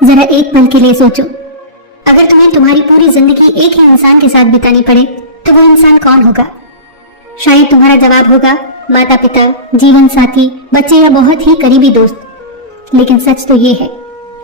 जरा एक पल के लिए सोचो, अगर तुम्हें तुम्हारी पूरी जिंदगी एक ही इंसान के साथ बितानी पड़े तो वो इंसान कौन होगा? शायद तुम्हारा जवाब होगा माता पिता, जीवन साथी, बच्चे या बहुत ही करीबी दोस्त। लेकिन सच तो ये है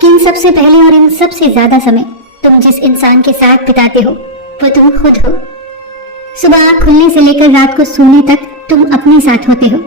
कि इन सबसे पहले और इन सबसे ज्यादा समय तुम जिस इंसान के साथ बिताते हो वो तुम खुद हो। सुबह आँख खुलने से लेकर रात को सोने तक तुम अपने साथ होते हो।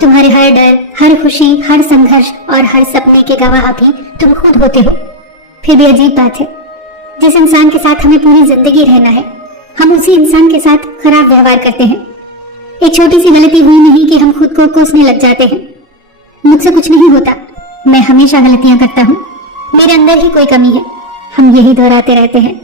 तुम्हारे हर डर, हर खुशी, हर संघर्ष और हर सपने के गवाह भी तुम खुद होते हो। फिर भी अजीब बात है, जिस इंसान के साथ हमें पूरी जिंदगी रहना है, हम उसी इंसान के साथ खराब व्यवहार करते हैं। एक छोटी सी गलती हुई नहीं कि हम खुद को कोसने लग जाते हैं। मुझसे कुछ नहीं होता, मैं हमेशा गलतियां करता हूँ, मेरे अंदर ही कोई कमी है। हम यही दोहराते रहते हैं,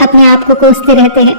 अपने आप को कोसते रहते हैं।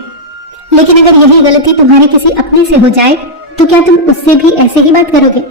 लेकिन अगर यही गलती तुम्हारे किसी अपने से हो जाए तो क्या तुम उससे भी ऐसे ही बात करोगे?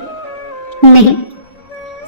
नहीं,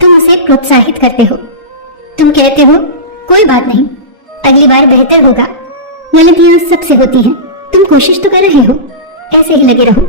तुम उसे प्रोत्साहित करते हो। तुम कहते हो कोई बात नहीं, अगली बार बेहतर होगा। गलतियां सबसे होती हैं, तुम कोशिश तो कर रहे हो, ऐसे ही लगे रहो।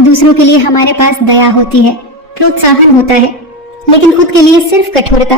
दूसरों के लिए हमारे पास दया होती है, प्रोत्साहन होता है, लेकिन खुद के लिए सिर्फ कठोरता,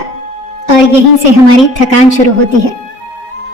और यहीं से हमारी थकान शुरू होती है।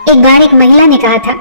एक बार एक महिला ने कहा था,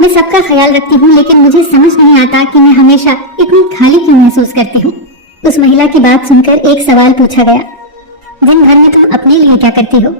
मैं सबका ख्याल रखती हूँ लेकिन मुझे समझ नहीं आता कि मैं हमेशा इतनी खाली क्यों महसूस करती हूँ। उस महिला की बात सुनकर एक सवाल पूछा गया, दिन भर में तुम अपने लिए क्या करती हो?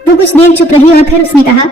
वो कुछ देर चुप रही और फिर उसने कहा,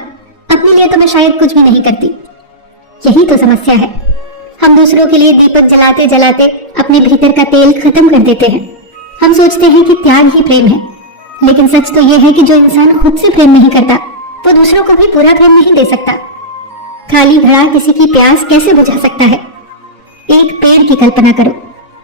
अपने लिए तो मैं शायद कुछ भी नहीं करती। यही तो समस्या है, हम दूसरों के लिए दीपक जलाते जलाते अपने भीतर का तेल खत्म कर देते हैं। हम सोचते हैं कि त्याग ही प्रेम है, लेकिन सच तो यह है कि जो इंसान खुद से प्रेम नहीं करता वो दूसरों को भी पूरा प्रेम नहीं दे सकता। खाली घड़ा किसी की प्यास कैसे बुझा सकता है? एक पेड़ की कल्पना करो,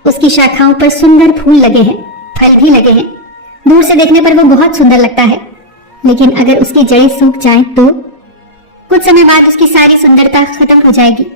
उसकी शाखाओं पर सुंदर फूल लगे हैं, फल भी लगे हैं। दूर से देखने पर वो बहुत सुंदर लगता है, लेकिन अगर उसकी जड़ें सूख जाएं तो कुछ समय बाद उसकी सारी सुंदरता खत्म हो जाएगी।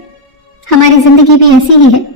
हमारी जिंदगी भी ऐसी ही है,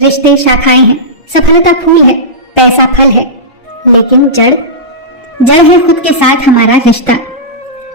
रिश्ते शाखाएं हैं, सफलता फूल है, पैसा फल है, लेकिन जड़ है खुद के साथ हमारा रिश्ता।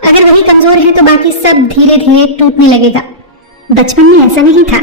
अगर वही कमजोर है तो बाकी सब धीरे धीरे टूटने लगेगा। बचपन में ऐसा नहीं था।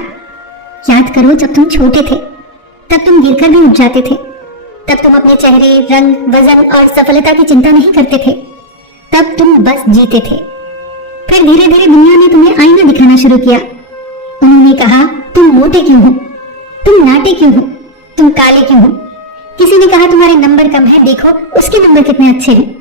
याद करो, जब तुम छोटे थे तब तुम गिरकर भी उठ जाते थे। तब तुम अपने चेहरे, रंग, वजन और सफलता की चिंता नहीं करते थे। तब तुम बस जीते थे। फिर धीरे धीरे दुनिया ने तुम्हें आईना दिखाना शुरू किया। उन्होंने कहा, तुम मोटे क्यों हो, तुम नाटे क्यों हो, तुम काले क्यों हो। किसी ने कहा तुम्हारे नंबर कम है, देखो उसके नंबर कितने अच्छे हैं।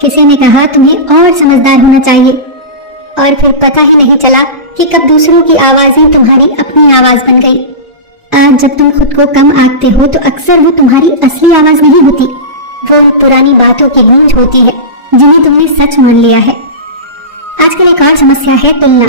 किसी ने कहा तुम्हें और समझदार होना चाहिए। और फिर पता ही नहीं चला कि कब दूसरों की आवाजें तुम्हारी अपनी आवाज बन गई। आज जब तुम खुद को कम आंकते हो तो अक्सर वो तुम्हारी असली आवाज नहीं होती, वो पुरानी बातों की गूंज होती है जिन्हें तुमने सच मान लिया है। आजकल एक और समस्या है तुलना।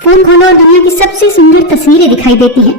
फोन खोलो और दुनिया की सबसे सुंदर तस्वीरें दिखाई देती हैं।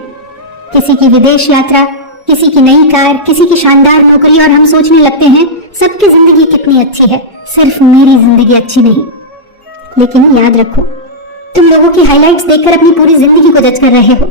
किसी की विदेश यात्रा, किसी की नई कार, किसी की शानदार नौकरी, और हम सोचने लगते हैं सबकी जिंदगी कितनी अच्छी है, सिर्फ मेरी जिंदगी अच्छी नहीं। लेकिन याद रखो, तुम लोगों की हाइलाइट्स देखकर अपनी पूरी जिंदगी को जज कर रहे हो।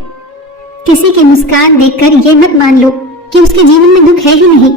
किसी की मुस्कान देखकर ये मत मान लो कि उसके जीवन में दुख है ही नहीं।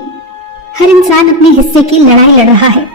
हर इंसान अपने हिस्से की लड़ाई लड़ रहा है।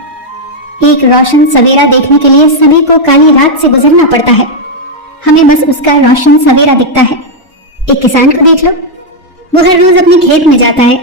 एक रोशन सवेरा देखने के लिए सभी को काली रात से गुजरना पड़ता है। हमें बस उसका रोशन सवेरा दिखता है। एक किसान को देख लो, वो हर रोज अपने खेत में जाता है,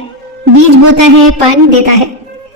बीज बोता है, पानी देता है,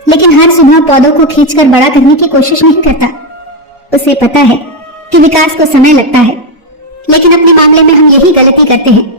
लेकिन हर सुबह पौधों को खींचकर बड़ा करने की कोशिश नहीं करता। उसे पता है कि विकास को समय लगता है, लेकिन अपने मामले में हम यही गलती करते हैं।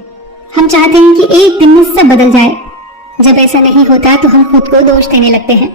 हम चाहते हैं कि एक दिन में सब बदल जाए। जब ऐसा नहीं होता तो हम खुद को दोष देने लगते हैं,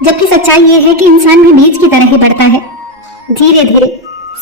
जबकि सच्चाई ये है कि इंसान भी बीज की तरह ही बढ़ता है, धीरे धीरे,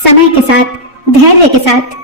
समय के साथ, धैर्य के साथ।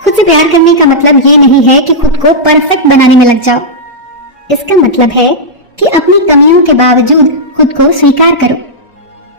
खुद से प्यार करने का मतलब ये नहीं है कि खुद को परफेक्ट बनाने में लग जाओ। इसका मतलब है कि अपनी कमियों के बावजूद खुद को स्वीकार करो।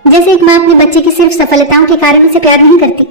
जैसे एक माँ अपने बच्चे की सिर्फ सफलताओं के कारण उसे प्यार नहीं करती,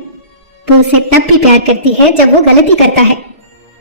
वो उसे तब भी प्यार करती है जब वो गलती करता है,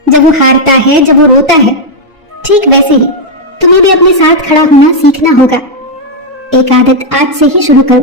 जब वो हारता है, जब वो रोता है। ठीक वैसे ही तुम्हें भी अपने साथ खड़ा होना सीखना होगा। एक आदत आज से ही शुरू करो।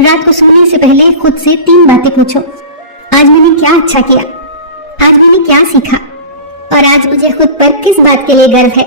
रात को सोने से पहले खुद से 3 बातें पूछो। आज मैंने क्या अच्छा किया, आज मैंने क्या सीखा, और आज मुझे खुद पर किस बात के लिए गर्व है।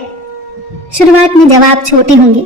शुरुआत में जवाब छोटे होंगे,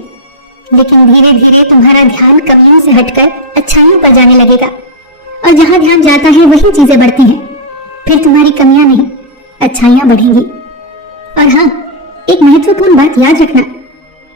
लेकिन धीरे धीरे तुम्हारा ध्यान कमियों से हटकर अच्छाइयों पर जाने लगेगा, और जहां ध्यान जाता है वही चीजें बढ़ती हैं। फिर तुम्हारी कमियां नहीं, अच्छाइयां बढ़ेंगी। और हाँ, एक महत्वपूर्ण बात याद रखना,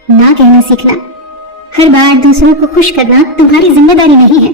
ना कहना सीखना। हर बार दूसरों को खुश करना तुम्हारी जिम्मेदारी नहीं है।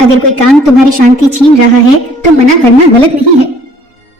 अगर कोई काम तुम्हारी शांति छीन रहा है तो मना करना गलत नहीं है।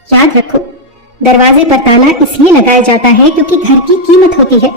याद रखो, दरवाजे पर ताला इसलिए लगाया जाता है क्योंकि घर की कीमत होती है,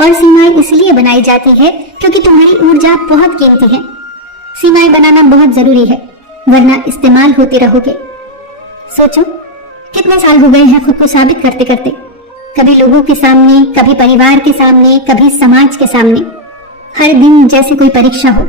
और सीमाएं इसलिए बनाई जाती है क्योंकि तुम्हारी ऊर्जा बहुत कीमती है। सीमाएं बनाना बहुत जरूरी है, वरना इस्तेमाल होते रहोगे। सोचो, कितने साल हो गए हैं खुद को साबित करते करते, कभी लोगों के सामने, कभी परिवार के सामने, कभी समाज के सामने। हर दिन जैसे कोई परीक्षा हो,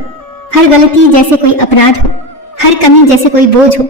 हर गलती जैसे कोई अपराध हो, हर कमी जैसे कोई बोझ हो।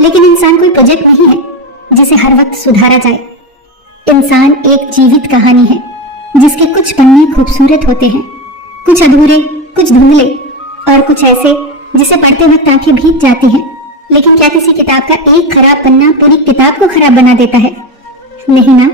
लेकिन इंसान कोई प्रोजेक्ट नहीं है जिसे हर वक्त सुधारा जाए। इंसान एक जीवित कहानी है जिसके कुछ पन्ने खूबसूरत होते हैं, कुछ अधूरे, कुछ धुंधले, और कुछ ऐसे जिसे पढ़ते वक्त आंखें भीग जाती हैं। लेकिन क्या किसी किताब का एक खराब पन्ना पूरी किताब को खराब बना देता है? नहीं ना।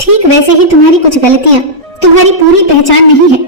ठीक वैसे ही तुम्हारी कुछ गलतियां तुम्हारी पूरी पहचान नहीं है,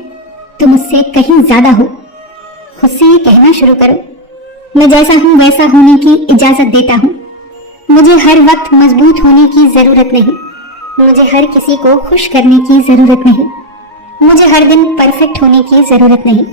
तुम उससे कहीं ज्यादा हो। खुद से ये कहना शुरू करो, मैं जैसा हूं वैसा होने की इजाजत देता हूं। मुझे हर वक्त मजबूत होने की जरूरत नहीं, मुझे हर किसी को खुश करने की जरूरत नहीं, मुझे हर दिन परफेक्ट होने की जरूरत नहीं।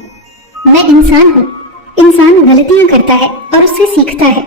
मैं इंसान हूं। इंसान गलतियां करता है और उससे सीखता है।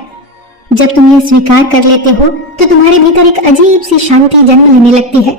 जब तुम ये स्वीकार कर लेते हो तो तुम्हारे भीतर एक अजीब सी शांति जन्म लेने लगती है।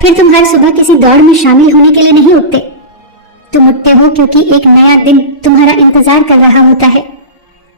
फिर तुम हर सुबह किसी दौड़ में शामिल होने के लिए नहीं उठते, तुम उठते हो क्योंकि एक नया दिन तुम्हारा इंतजार कर रहा होता है।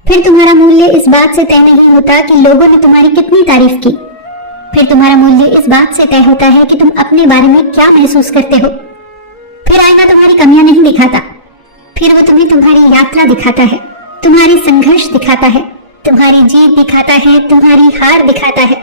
फिर तुम्हारा मूल्य इस बात से तय नहीं होता कि लोगों ने तुम्हारी कितनी तारीफ की, फिर तुम्हारा मूल्य इस बात से तय होता है कि तुम अपने बारे में क्या महसूस करते हो। फिर आईना तुम्हारी कमियां नहीं दिखाता, फिर वो तुम्हें तुम्हारी यात्रा दिखाता है, तुम्हारी संघर्ष दिखाता है, तुम्हारी जीत दिखाता है, तुम्हारी हार दिखाता है,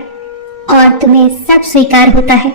और तुम्हें सब स्वीकार होता है,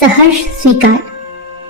सहर्ष स्वीकार।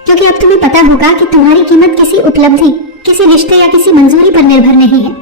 क्योंकि अब तुम्हें पता होगा कि तुम्हारी कीमत किसी उपलब्धि, किसी रिश्ते या किसी मंजूरी पर निर्भर नहीं है।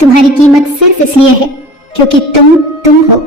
तुम्हारी कीमत सिर्फ इसलिए है क्योंकि तुम हो।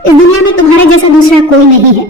इस दुनिया में तुम्हारे जैसा दूसरा कोई नहीं है।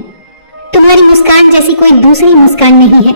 तुम्हारी मुस्कान जैसी कोई दूसरी मुस्कान नहीं है,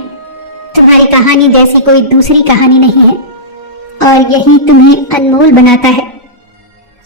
तुम्हारी कहानी जैसी कोई दूसरी कहानी नहीं है, और यही तुम्हें अनमोल बनाता है।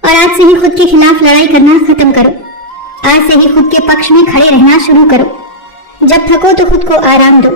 और आज से ही खुद के खिलाफ लड़ाई करना खत्म करो। आज से ही खुद के पक्ष में खड़े रहना शुरू करो। जब थको तो खुद को आराम दो,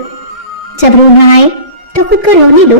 जब रोना आए तो खुद को रोने दो,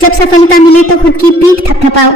जब सफलता मिले तो खुद की पीठ थपथपाओ,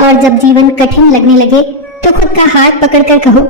और जब जीवन कठिन लगने लगे तो खुद का हाथ पकड़कर कहो,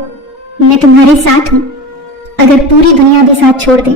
मैं तुम्हारे साथ हूं। अगर पूरी दुनिया भी साथ छोड़ दे,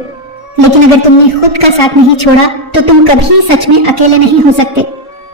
लेकिन अगर तुमने खुद का साथ नहीं छोड़ा तो तुम कभी सच में अकेले नहीं हो सकते।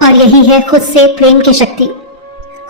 और यही है खुद से प्रेम की शक्ति।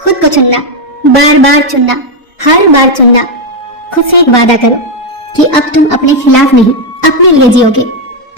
खुद को चुनना, बार बार चुनना, हर बार चुनना। खुद से एक वादा करो कि अब तुम अपने खिलाफ नहीं, अपने लिए जियोगे,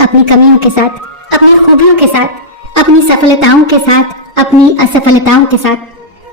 अपनी कमियों के साथ, अपनी खूबियों के साथ, अपनी सफलताओं के साथ, अपनी असफलताओं के साथ।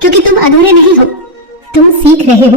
क्योंकि तुम अधूरे नहीं हो, तुम सीख रहे हो,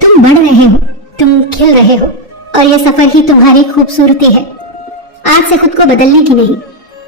तुम बढ़ रहे हो, तुम खिल रहे हो, और यह सफर ही तुम्हारी खूबसूरती है। आज से खुद को बदलने की नहीं,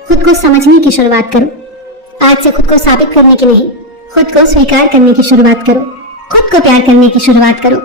खुद को समझने की शुरुआत करो। आज से खुद को साबित करने की नहीं, खुद को स्वीकार करने की शुरुआत करो। खुद को प्यार करने की शुरुआत करो,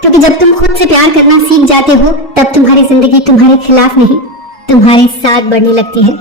क्योंकि जब तुम खुद से प्यार करना सीख जाते हो तब तुम्हारी जिंदगी तुम्हारे खिलाफ नहीं, तुम्हारे साथ बढ़ने लगती है।